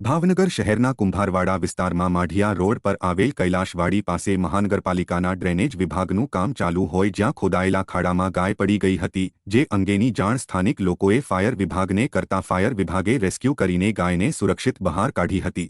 ભાવનગર શહેરના કુંભારવાડા વિસ્તારમાં માઢિયા રોડ પર આવેલ કૈલાશવાડી પાસે મહાનગરપાલિકાના ડ્રેનેજ વિભાગનું કામ ચાલુ હોય જ્યાં ખોદાયેલા ખાડામાં ગાય પડી ગઈ હતી, જે અંગેની જાણ સ્થાનિક લોકોએ ફાયર વિભાગને કરતા ફાયર વિભાગે રેસ્ક્યુ કરીને ગાયને સુરક્ષિત બહાર કાઢી હતી।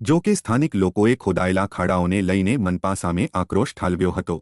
જો કે સ્થાનિક લોકોએ ખોદાયેલા ખાડાઓને લઈને મનપા સામે આક્રોશ ઠાલવ્યો હતો।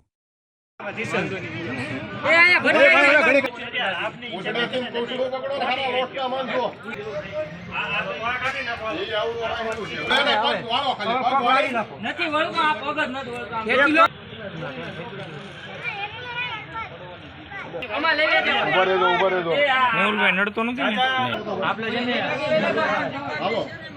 નડતો નથી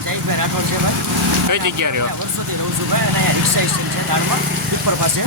જયભાઈ રાઠોડ છે ભાઈ। કઈ જગ્યા રહ્યો? વર્ષોથી રહું છું ભાઈ, અને અહીંયા રિક્ષા સ્ટેન્ડ છે દાળમાં પીપર પાસે।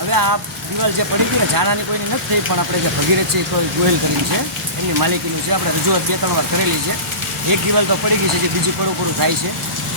હવે આ દિવાલ જે પડી ગઈ ને જાણાની કોઈની નથી થઈ, પણ આપણે જે ભગીરથ છે કોઈ ગોયલ કરીને છે, એમની માલિકીનું છે। આપણે રજૂઆત 2-3 વાર કરેલી છે। એક દિવાલ તો પડી ગઈ છે, જે બીજી પડું થાય છે।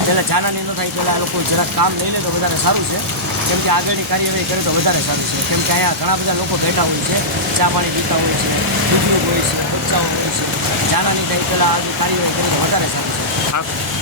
પહેલાં જાણાની ન થાય પહેલાં આ લોકો જરાક કામ લઈ લે તો વધારે સારું છે, કેમ કે આગળની કાર્યવાહી કરે તો વધારે સારું છે। કેમ કે અહીંયા ઘણા બધા લોકો બેઠા હોય છે, ચા પાણી પીતા હોય છે, દૂધ હોય છે, બચ્ચાઓ હોય છે। જાણાની થાય પહેલાં આગળ કાર્યવાહી કરે તો વધારે સારું છે।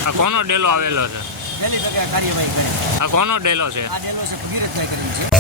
આ કોનો ડેલો આવેલો છે? પહેલી તકે આ કાર્યવાહી કરે। આ કોનો ડેલો છે? આ ડેલો છે ભગીરથભાઈ કરીને છે।